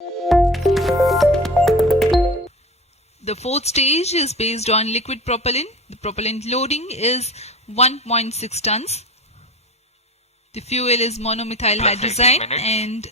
The fourth stage is based on liquid propellant. The propellant loading is 1.6 tons. The fuel is monomethyl hydrazine and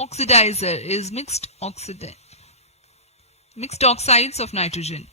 oxidizer is mixed oxides of nitrogen.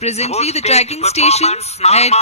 Presently, the tracking stations at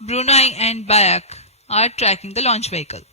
Brunei and Bayak are tracking the launch vehicle.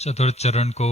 चतुर्थ चरण को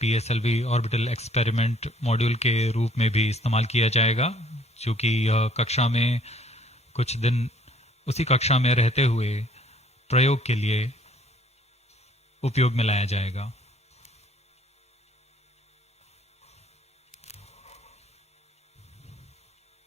PSLV orbital experiment module के रूप में भी इस्तेमाल किया जाएगा, जो कि यह कक्षा में कुछ दिन उसी कक्षा में रहते हुए प्रयोग के लिए उपयोग में लाया जाएगा।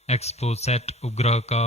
एक्सपोसैट उपग्रह का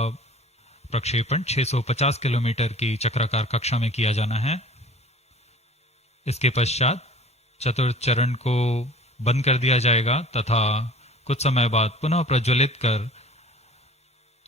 प्रक्षेपण 650 किलोमीटर की चक्राकार कक्षा में किया जाना है। इसके पश्चात चतुर्थ चरण को बंद कर दिया जाएगा तथा कुछ समय बाद पुनः प्रज्वलित कर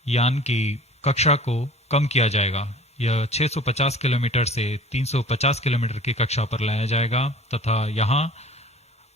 यान की कक्षा को कम किया जाएगा। यह 650 किलोमीटर से 350 किलोमीटर की कक्षा पर लाया जाएगा तथा यहां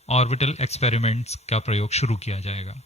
ऑर्बिटल एक्सपेरिमेंट्स का प्रयोग शुरू किया जाएगा।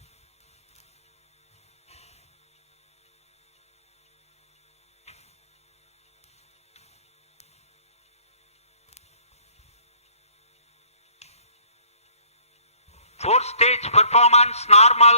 Fourth stage performance normal.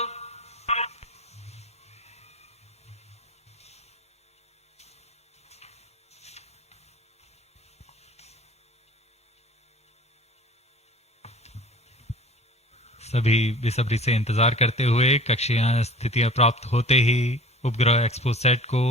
सभी बेसब्री से इंतजार करते हुए कक्षीय स्थितियां प्राप्त होते ही उपग्रह एक्सपोसैट को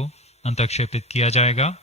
अंतक्षेपित किया जाएगा।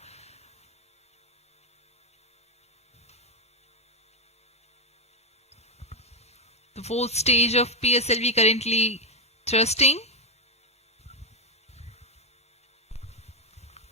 The fourth stage of PSLV currently thrusting.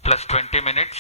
Plus 20 minutes.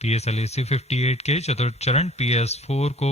PSLV C-58 के चतुर्थ चरण PS4 को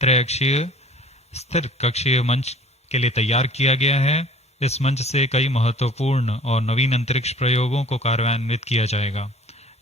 त्रैअक्षीय स्थिर कक्षीय मंच के लिए तैयार किया गया है। इस मंच से कई महत्वपूर्ण और नवीन अंतरिक्ष प्रयोगों को कार्यान्वित किया जाएगा।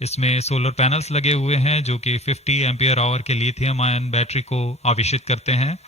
इसमें सोलर पैनल्स लगे हुए हैं जो कि 50 एम्पियर आवर के लिथियम आयन बैटरी को आवेशित करते हैं।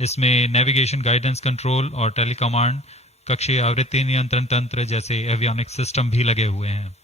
इसमें नेविगेशन गाइडेंस कंट्रोल और टेलीकमांड कक्षीय आवृत्ति नियंत्रण तंत्र जैसे एवियोनिक सिस्टम भी लगे हुए हैं।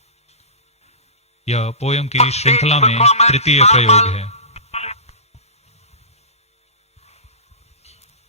यह पोयम की श्रृंखला में तृतीय प्रयोग है।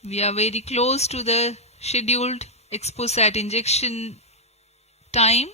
We are very close to the scheduled exposat injection time.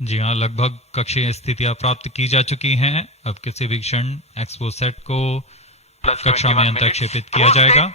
जी हाँ, लगभग कक्षीय स्थितियां प्राप्त की जा चुकी हैं। अब किसी भी क्षण एक्सपोसैट को कक्षा में अंतक्षेपित किया जाएगा।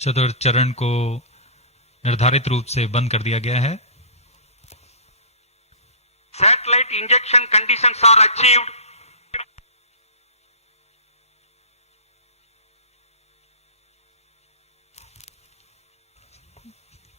चतुर्थ चरण को निर्धारित रूप से बंद कर दिया गया है। Satellite injection conditions are achieved.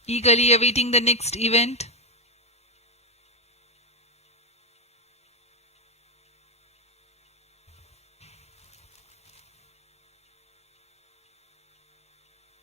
Eagerly awaiting the next event.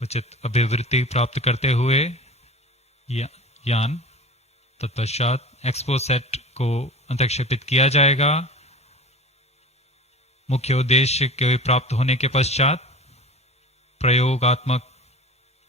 उचित अभिवृत्ति प्राप्त करते हुए यान तत्पश्चात एक्सपोसैट को अंतक्षेपित किया जाएगा। मुख्य उद्देश्य के प्राप्त होने के पश्चात प्रयोगात्मक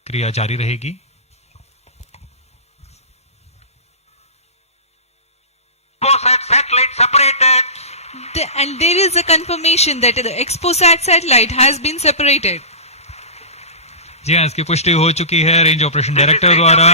क्रिया जारी रहेगी। Satellite separated. And there is a confirmation that the exposat satellite has been separated. जी हाँ, इसकी पुष्टि हो चुकी है रेंज ऑपरेशन डायरेक्टर द्वारा।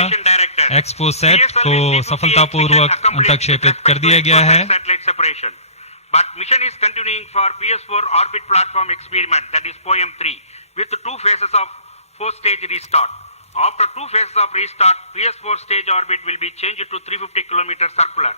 एक्सपोसैट को सफलतापूर्वक अंतक्षेपित कर दिया गया है। But mission is continuing for PS4 orbit platform experiment, that is POEM-3, with 2 phases of 4-stage restart. After 2 phases of restart, PS4 stage orbit will be changed to 350 km circular.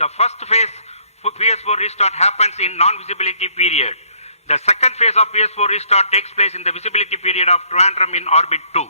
The first phase for PS4 restart happens in non-visibility period. The second phase of PS4 restart takes place in the visibility period of Trivandrum in orbit 2.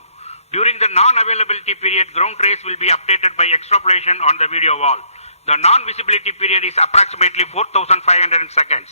During the non-availability period, ground trace will be updated by extrapolation on the video wall. The non-visibility period is approximately 4,500 seconds.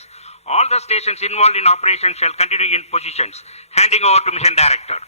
All the stations involved in operation shall continue in positions. Handing over to Mission Director.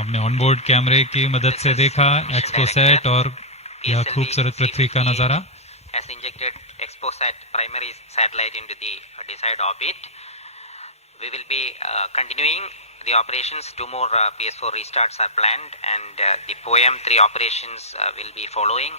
आपने ऑनबोर्ड कैमरे की मदद से देखा एक्सपोसैट और यह खूबसूरत पृथ्वी का नजारा. Has injected Exposat primary satellite into the desired orbit. We will be continuing the operations. 2 more PS4 restarts are planned, and the POEM-3 operations will be following.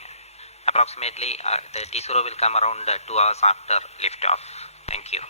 Approximately, the T0 will come around 2 hours after liftoff. Thank you.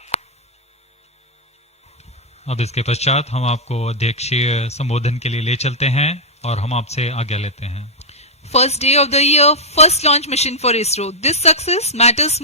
अब इसके पश्चात हम आपको अध्यक्षीय संबोधन के लिए ले चलते हैं और हम आपसे आज्ञा लेते हैं. First day of the year, first launch mission for ISRO. This success matters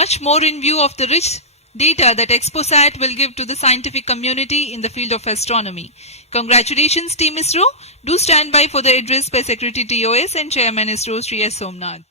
much more in view of the rich data that Exposat will give to the scientific community in the field of astronomy. Congratulations, Team ISRO. Do stand by for the address by Secretary TOS and Chairman ISRO, Sri S. Somnath.